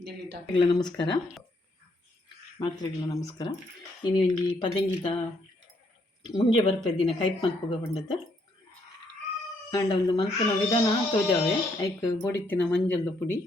ಮಾತೃಗಳ ನಮಸ್ಕಾರ. ಮಾತೃಗಳ ನಮಸ್ಕಾರ. ಇನ್ನು ಒಂಜಿ ಪದಂಗಿದ ಮುಂಜೆ ಬರ್ಪೆದ್ದಿನ ಕೈಪ್ ಮಲ್ಪುಗ ಪಂಡದ ಆಂಡ ಒಂದು ಮಲ್ಪುನ ವಿಧಾನ ತೋಜಾವೆ. ಐಕ್ ಬೋಡಿತ್ತಿನ ಮಂಜಲ್ದ ಪುಡಿ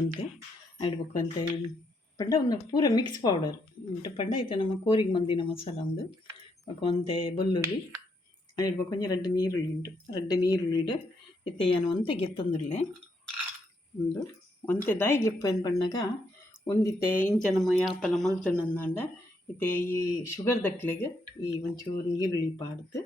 ಅಂತೆ ಆಡ್ಬೇಕು ಅಂತೆ ಪಂಡ ಒಂದು ಪೂರ ಮಿಕ್ಸ್ ಪೌಡರ್ ಉಂಟು ಪಂಡ ಐತೆ ನಮ್ಮ ಕೋರಿಗೆ ಮಂದಿನ ಮಸಾಲ ಒಂದು ಅಂತೆ ಬೆಳ್ಳುಳ್ಳಿ ಆಡ್ಬೇಕು. ಕೊಂಚ ರಡ್ಡು ನೀರುಳ್ಳಿ ಉಂಟು, ರಡ್ಡು ನೀರುಳ್ಳಿಡು ಇತ್ತೆ ಏನು ಅಂತೆ ಗೆತ್ತೊಂದುಲ್ಲೆ ಒಂದು ಒಂತೆ ದಾಯಿ ಗೆಪ್ಪು ಏನು ಪಣ್ಣಾಗ ಒಂದಿತ್ತೆ ಇಂಚ ನಮ್ಮ ಯಾಪಲ ಮಲ್ತುನಂದಾಂಡ ಇತ್ತೆ ಈ ಶುಗರ್ ದಕ್ಲೆಗೆ ಈ ಒಂಚೂರು ನೀರುಳ್ಳಿ ಪಾಡ್ದು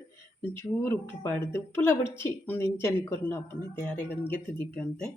ಒಂಚೂರು ಉಪ್ಪು ಪಾಡ್ದು ಉಪ್ಪುಲ ಬಡ್ಚಿ ಒಂದು ಇಂಚನಿ ಕೊರ್ನ ಹಾಪುಂಡು ಇತ್ತೆ ಯಾರಿಗೆ ಒಂದು ಗೆತ್ತು ದೀಪಿ ಅಂತೆ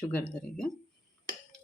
ಶುಗರ್ ದರಿಗೆ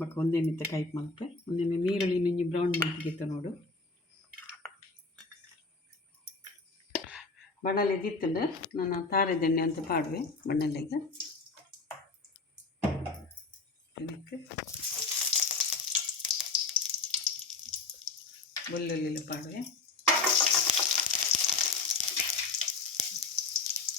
ಮಕ್ಕ ಒಂದೇನಿತ್ತೆ ಕೈಪ್ ಮಲ್ಪೆ ಒಂದೇನು ನೀರುಳ್ಳಿ ನಿಂಜಿ ಬ್ರೌನ್ ಮಲ್ತಿಗಿತ್ತು ನೋಡು. ಬಣ್ಣಲೆ ದಿತ್ತಂಡು ನಾನು ತಾರೆದೆಣ್ಣೆ ಅಂತ ಪಾಡುವೆ ಬಣ್ಣಲೆಗೆ ಇದಕ್ಕೆ ಬೆಳ್ಳುಳ್ಳಿ ಪಾಡುವೆ.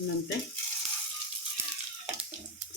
ಇನ್ನಂತೆ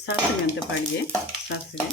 ಸಾಸಿವೆ ಅಂತ ಪಾಡಿಗೆ ಸಾಸಿವೆ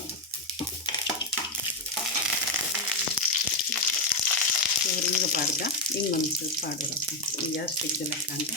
ಹಿಂಗೆ ಪಾಡ್ದ ಹಿಂಗೊಂದು ಪಾಡುವ ಗ್ಯಾಸ್ ತೆಗ್ದಲೆಕ್ಕ ಅಂತ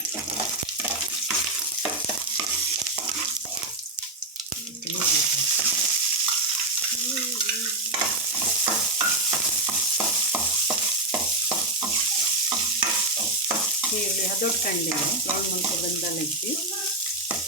ಈರುಳ್ಳಿ ಹದೊಟ್ಕೊಂಡಿದೆ ಬ್ರೌನ್ ಮಲ್ಕ ಬಂದಲ್ಲ ಇಟ್ಟು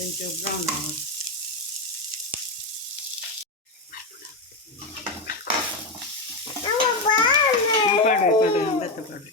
ಒಂಚೂರು ಬ್ರೌನ್ ಆಗೋದು ಪಾಡುವೆ ಬೆತ್ತ ಪಾಡುವೆ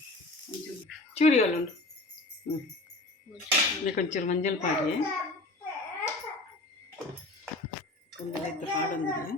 ಚೂರಿ ಉಂಟು. ಇದಕ್ಕೆ ಒಂಚೂರು ಮಂಜಲ್ ಪಾಡಿ ಒಂದೆಲ್ಲ ಪಾಡೊಂದಿಲ್ಲ.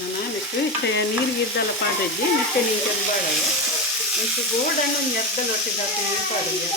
ನಾನು ಅದಕ್ಕೆ ನೀರಿಗೆ ಇದ್ದಲ್ಲ ಪಾಡಜ್ಜಿ ಮತ್ತೆ ನೀರು ಬಾಡಲ್ಲ ಒಂಚೂರು ಗೋಡನ್ನು ಒಂದು ಎರ್ದಲ್ ಒಟ್ಟಿಗೆ ಹಾಕಿ ನೀರು ಪಾಡೋದು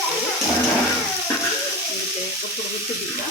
ಮತ್ತೆ ಗೊಬ್ಬರ ಹುಟ್ಟಿದಿಲ್ಲ.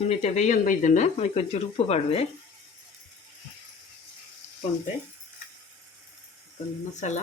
ಇನ್ನಿತ್ತೆ ಬೇಯೊಂದು ಬೈದನ್ನು ಅದಕ್ಕೆ ಒಂಚೂರು ಉಪ್ಪು ಪಾಡುವೆ ಕೊಂತೆ ಒಂದು ಮಸಾಲ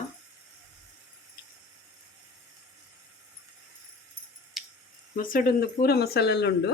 ಮಸಡೊಂದು ಪೂರ ಮಸಾಲೆಲ್ಲ ಉಂಡು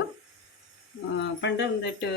ಪಂಡ ಒಂದೆಟ್ಟು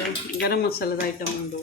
ಗರಂ ಮಸಾಲದ ಐಟಮ್ ಉಂಡು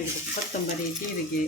ಐದು ಕೊತ್ತಂಬರಿ ಜೀರಿಗೆ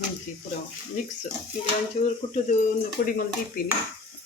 ಮುಂಚಿ ಪೂರ ಮಿಕ್ಸ್ ಈಗ ಒಂಚೂರು ಕುಟ್ಟುದು ಒಂದು ಪುಡಿ ಮಲ್ ದೀಪಿನಿ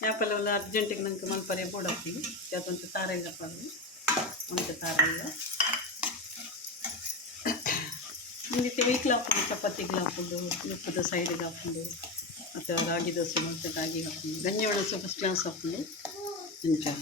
ಯಾಪಲೆಲ್ಲ ಅರ್ಜೆಂಟಿಗೆ ನಂಗೆ ಮಲ್ಪರೆ ಬೋರ್ಡ್ ಹಾಕ್ತೀನಿ ಅದೊಂದು ತಾರೆಲ್ಲ ಪಾಡು ಒಂದು ತಾರೆಲ್ಲ ಒಂದಿತ್ತು ವೈಕ್ಲು ಹಾಕೊಂಡು ಚಪಾತಿಗೆ ಹಾಕೊಂಡು ಉಪ್ಪದ ಸೈಡಿಗೆ ಹಾಕೊಂಡು ಮತ್ತು ರಾಗಿ ದೋಸೆ ಮತ್ತು ರಾಗಿ ಹಾಕೊಂಡು ಗಂಜಿ ಒಣಸು ಫಸ್ಟ್ ಕ್ಲಾಸ್ ಹಾಕೊಂಡು ಮುಂಚೆ